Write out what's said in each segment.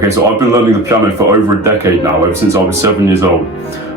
Okay, so I've been learning the piano for over a decade now, ever since I was 7 years old.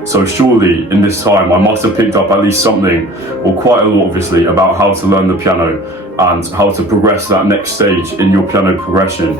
So surely in this time I must have picked up at least something, or quite a lot obviously, about how to learn the piano and how to progress to that next stage in your piano progression.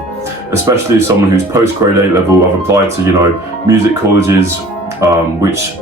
Especially as someone who's post-grade 8 level, I've applied to, music colleges, which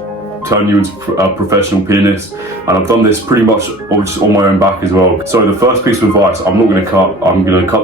turn you into a professional pianist, and I've done this pretty much just on my own back as well. So the first piece of advice, I'm going to cut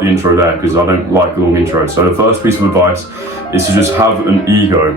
the intro there because I don't like long intros. So the first piece of advice is to just have an ego,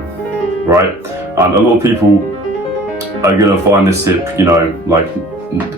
right? And a lot of people are going to find this tip,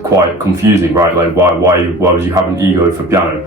quite confusing, right? Like why would you have an ego for piano?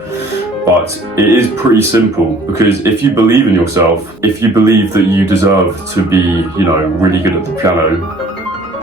But it is pretty simple, because if you believe in yourself, if you believe that you deserve to be, really good at the piano,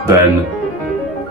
then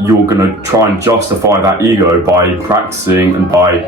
you're gonna try and justify that ego by practicing and by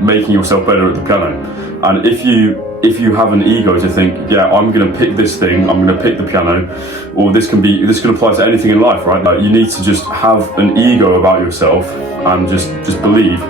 making yourself better at the piano. And if you have an ego to think, yeah, I'm gonna pick this thing, I'm gonna pick the piano, or this can apply to anything in life, right? Like, you need to just have an ego about yourself and just believe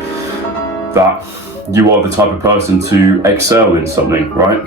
that you are the type of person to excel in something, right?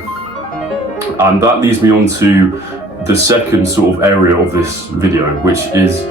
And that leads me on to the second sort of area of this video, which is,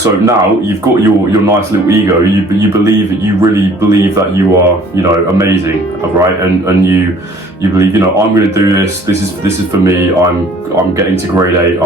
so now you've got your nice little ego, you really believe that you are, amazing, right? And you believe, I'm gonna do this is for me, I'm getting to grade 8,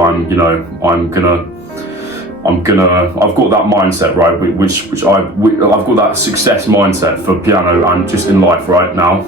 I've got that mindset, right? I've got that success mindset for piano and just in life right now.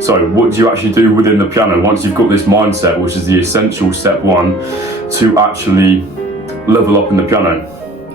So what do you actually do within the piano once you've got this mindset, which is the essential step 1 to actually level up in the piano?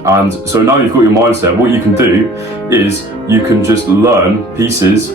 And so now you've got your mindset, what you can do is you can just learn pieces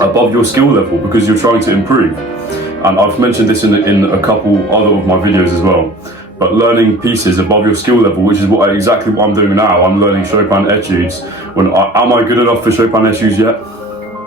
above your skill level because you're trying to improve. And I've mentioned this in a couple other of my videos as well. But learning pieces above your skill level, which is exactly what I'm doing now. I'm learning Chopin etudes. Am I good enough for Chopin etudes yet?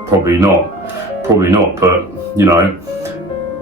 Probably not, but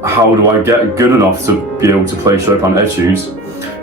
how do I get good enough to be able to play Chopin etudes?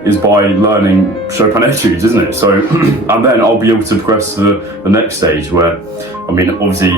Is by learning Chopin etudes, isn't it? So, and then I'll be able to progress to the next stage where, obviously,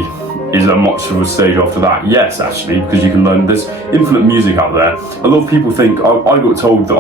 is there much of a stage after that? Yes, actually, because you can learn, there's infinite music out there. A lot of people think, I got told that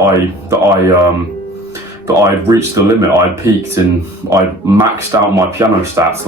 I'd reached the limit, I'd peaked and I'd maxed out my piano stats,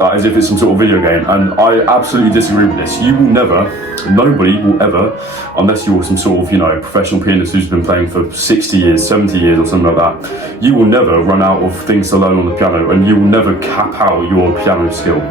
as if it's some sort of video game. And I absolutely disagree with this. You will never, nobody will ever, unless you're some sort of, professional pianist who's been playing for 60 years, 70 years or something like that, you will never run out of things to learn on the piano, and you will never cap out your piano skill.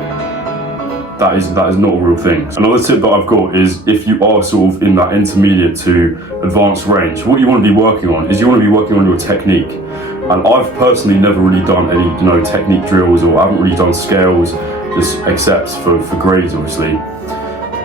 That is not a real thing. Another tip that I've got is, if you are sort of in that intermediate to advanced range, what you want to be working on is you want to be working on your technique. And I've personally never really done any technique drills, or I haven't really done scales, just except for grades obviously.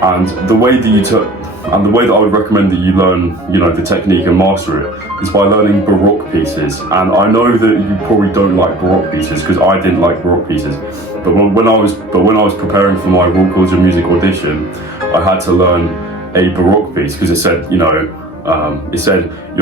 And the way that I would recommend that you learn, the technique and master it is by learning Baroque pieces. And I know that you probably don't like Baroque pieces, because I didn't like Baroque pieces. But when I was preparing for my Royal College of Music audition, I had to learn a Baroque piece because it said, you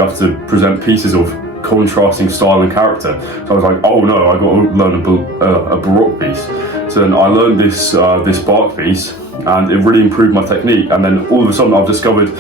have to present pieces of contrasting style and character. So I was like, oh no, I got to learn a Baroque piece. So then I learned this Bach piece, and it really improved my technique. And then all of a sudden I've discovered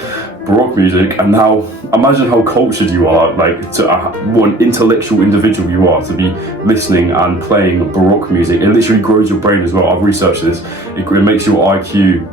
Baroque music, and now imagine how cultured you are, what an intellectual individual you are to be listening and playing Baroque music. It literally grows your brain as well. I've researched this. It makes your IQ,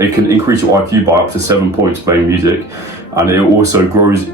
it can increase your IQ by up to 7 points playing music, and it also grows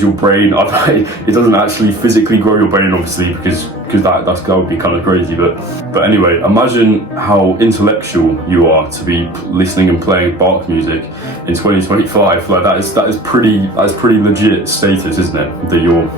your brain. It doesn't actually physically grow your brain, obviously, because that would be kind of crazy. But anyway, imagine how intellectual you are to be listening and playing Bach music in 2025. That is pretty legit status, isn't it? That you're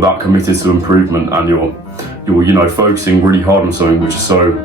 that committed to improvement, and you're focusing really hard on something which is so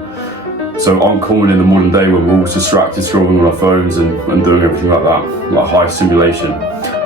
uncommon in the modern day, when we're all distracted scrolling on our phones and doing everything like that, like high stimulation.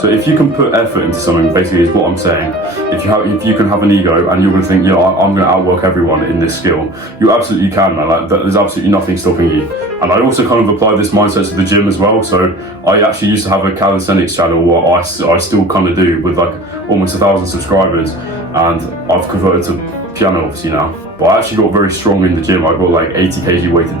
So if you can put effort into something, basically is what I'm saying. If you can have an ego and you're going to think, I'm going to outwork everyone in this skill, you absolutely can, man. There's absolutely nothing stopping you. And I also kind of applied this mindset to the gym as well. So I actually used to have a calisthenics channel, what I still kind of do, with almost 1,000 subscribers. and I've converted to piano obviously now. But I actually got very strong in the gym. I got like 80 kg weighted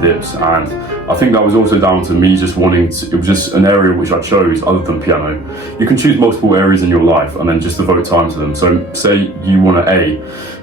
dips, and I think that was also down to me just wanting to, it was just an area which I chose other than piano. You can choose multiple areas in your life and then just devote time to them. So say you want to A,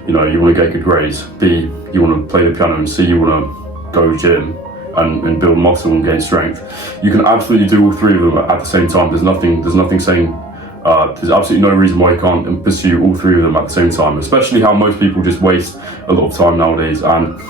you know, you want to get good grades, B, you want to play the piano, and C, you want to go gym and build muscle and gain strength. You can absolutely do all three of them at the same time. There's nothing saying, there's absolutely no reason why you can't pursue all three of them at the same time, especially how most people just waste a lot of time nowadays. And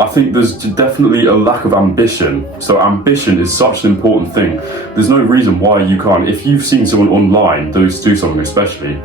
I think there's definitely a lack of ambition. So ambition is such an important thing. There's no reason why you can't. If you've seen someone online do something especially,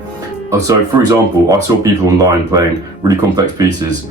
so for example, I saw people online playing really complex pieces,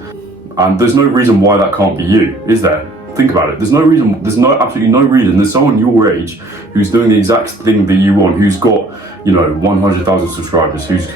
and there's no reason why that can't be you, is there? Think about it. There's absolutely no reason. There's someone your age who's doing the exact thing that you want, who's got, you know, 100,000 subscribers, who's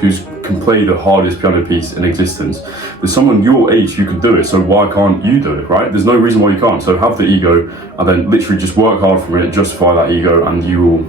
can play the hardest piano piece in existence. There's someone your age who can do it, so why can't you do it, right? There's no reason why you can't. So have the ego, and then literally just work hard for it, justify that ego, and you'll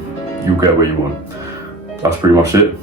get where you want. That's pretty much it.